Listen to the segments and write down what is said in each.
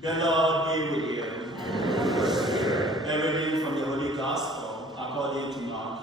The Lord be with you. And with your spirit. A reading from the Holy Gospel according to Mark.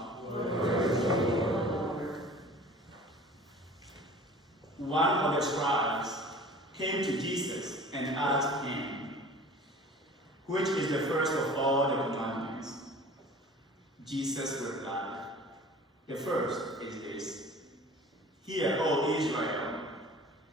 One of the scribes came to Jesus and asked him, "Which is the first of all the commandments?" Jesus replied, "The first is this: Hear, O Israel,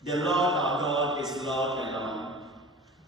the Lord our God is Lord alone.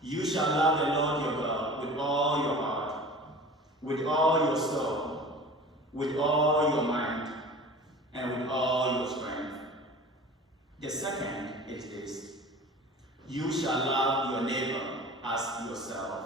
You shall love the Lord your God with all your heart, with all your soul, with all your mind, and with all your strength. The second is this: you shall love your neighbor as yourself.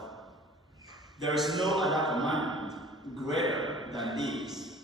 There is no other commandment greater than these."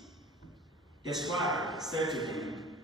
The scribe said to him,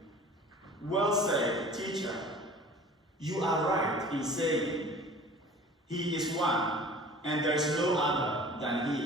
"Well said, teacher. You are right in saying, He is one, and there is no other than He.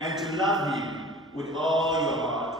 And to love Him with all your heart,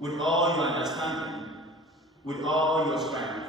with all your understanding, with all your strength,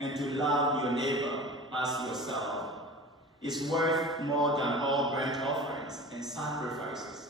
and to love your neighbor as yourself is worth more than all burnt offerings and sacrifices."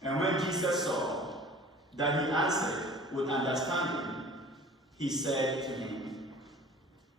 And when Jesus saw that he answered with understanding, he said to him,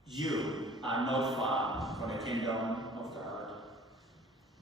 "You are not far from the kingdom of God."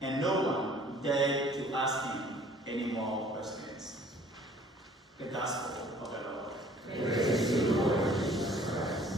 And no one dared to ask him any more questions. The Gospel of the Lord. Praise to you, Lord Jesus Christ.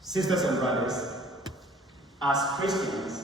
Sisters and brothers, as Christians,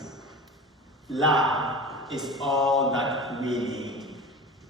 love is all that we need.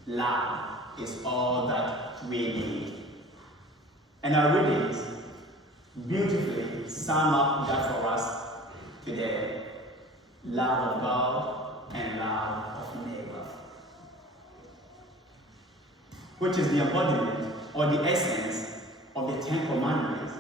Love is all that we need. And our readings beautifully sum up that for us today. Love of God and love of neighbor, which is the embodiment or the essence of the 10 Commandments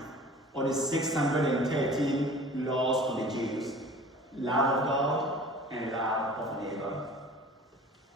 or the 613 laws of the Jews. Love of God and love of neighbor.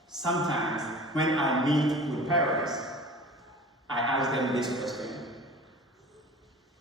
Sometimes when I meet with parents, I ask them this question: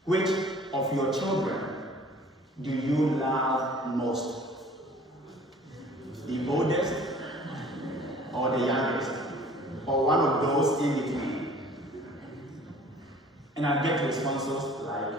which of your children do you love most? The oldest or the youngest? Or one of those in between? And I get responses like,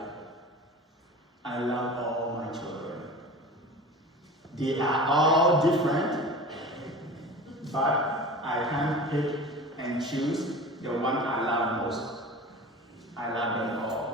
"I love all my children. They are all different, but I can't pick and choose the one I love most. I love them all."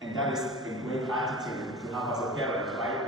And that is a great attitude to have as a parent, right?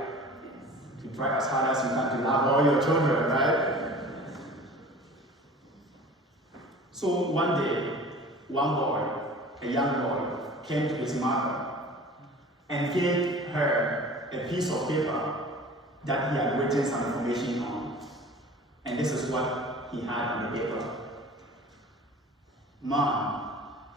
To try as hard as you can to love all your children, right? So one day, one boy, a young boy, came to his mother and gave her a piece of paper that he had written some information on. And this is what he had on the paper: "Mom,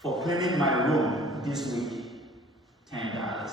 for cleaning my room this week, $10.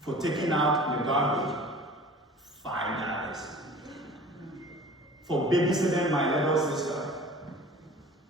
For taking out the garbage, $5. For babysitting my little sister,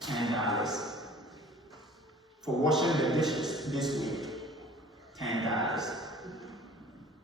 $10. For washing the dishes this week, $10.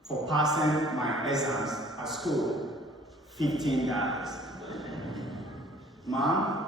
For passing my exams at school, $15. Mom,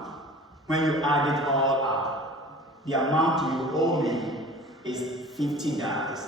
when you add it all up, the amount you owe me is $50.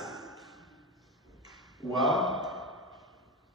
Well,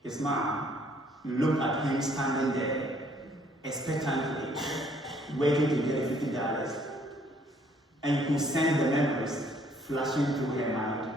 his mom looked at him standing there, expectantly, waiting to get the $50. And you could sense the memories flashing through her mind.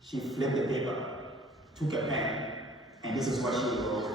She flipped the paper, took a pen, and this is what she wrote: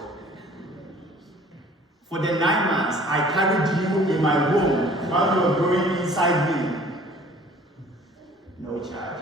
"For the 9 months I carried you in my womb while you were growing inside me, no charge.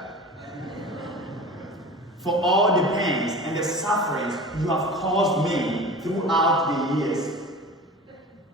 For all the pains and the sufferings you have caused me throughout the years,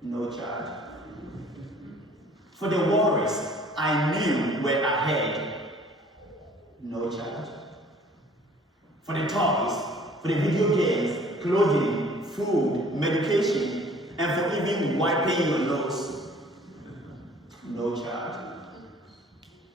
no charge. For the worries I knew were ahead, no charge. For the toys for the video games, clothing, food, medication, and for even wiping your nose. No charge.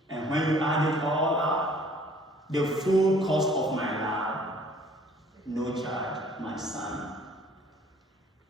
And when you add it all up, the full cost of my love, no charge, my son.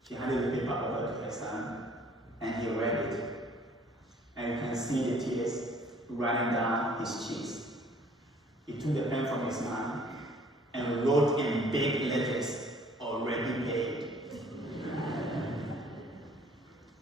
She handed the paper over to her son, and he read it. And you can see the tears running down his cheeks. He took the pen from his hand and wrote in big letters, already paid.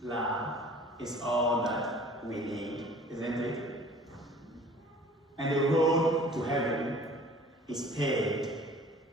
Love is all that we need, isn't it? And the road to heaven is paved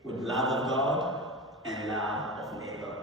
with love of God and love of neighbor.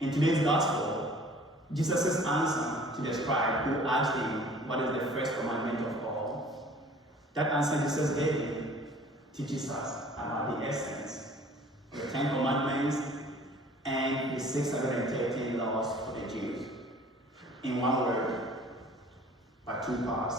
In today's gospel, Jesus' answer to the scribe who asked him, what is the first commandment of all? That answer Jesus gave him teaches us about the essence, the 10 commandments, and the 613 laws for the Jews. In one word, by two parts.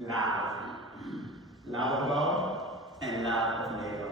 Love. Love of God and love of neighbor.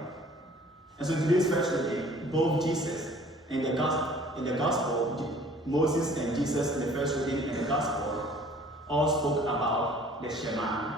And so today's first reading, both Jesus in the gospel, Moses and Jesus in the first reading in the gospel, all spoke about the Shema,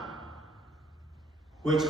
which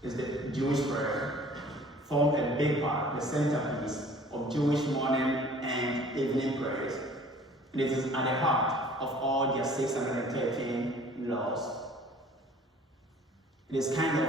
is the Jewish prayer, formed a big part, the centerpiece of Jewish morning and evening prayers. And it is at the heart of all their 613 laws. It is kind of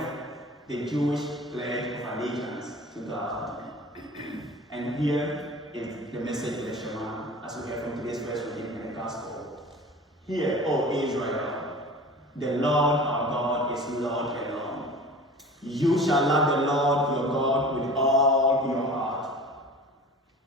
the Jewish pledge of allegiance to God. And here is the message of the Shema, as we hear from today's first reading in the Gospel. Hear, O Israel, the Lord our God is Lord alone. You shall love the Lord your God with all your heart,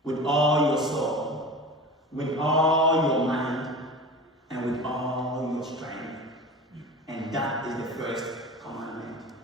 with all your soul, with all your mind, and with all your strength. And that is the first commandment.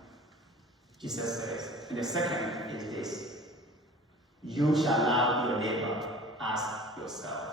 Jesus says. And the second is this: you shall love your neighbor as yourself.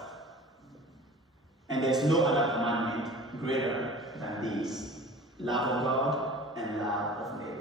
And there's no other commandment greater than these: love of God and love of neighbor.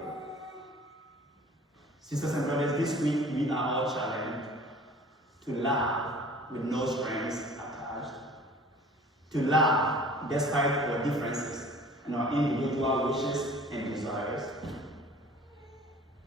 Sisters and brothers, this week we are all challenged to love with no strings attached. To love despite our differences and our individual wishes and desires.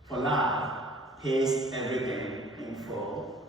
For love pays everything in full.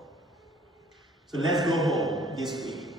So let's go home this week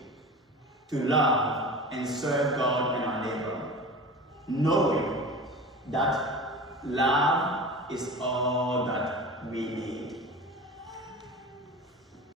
to love and serve God and our neighbor, knowing that love is all that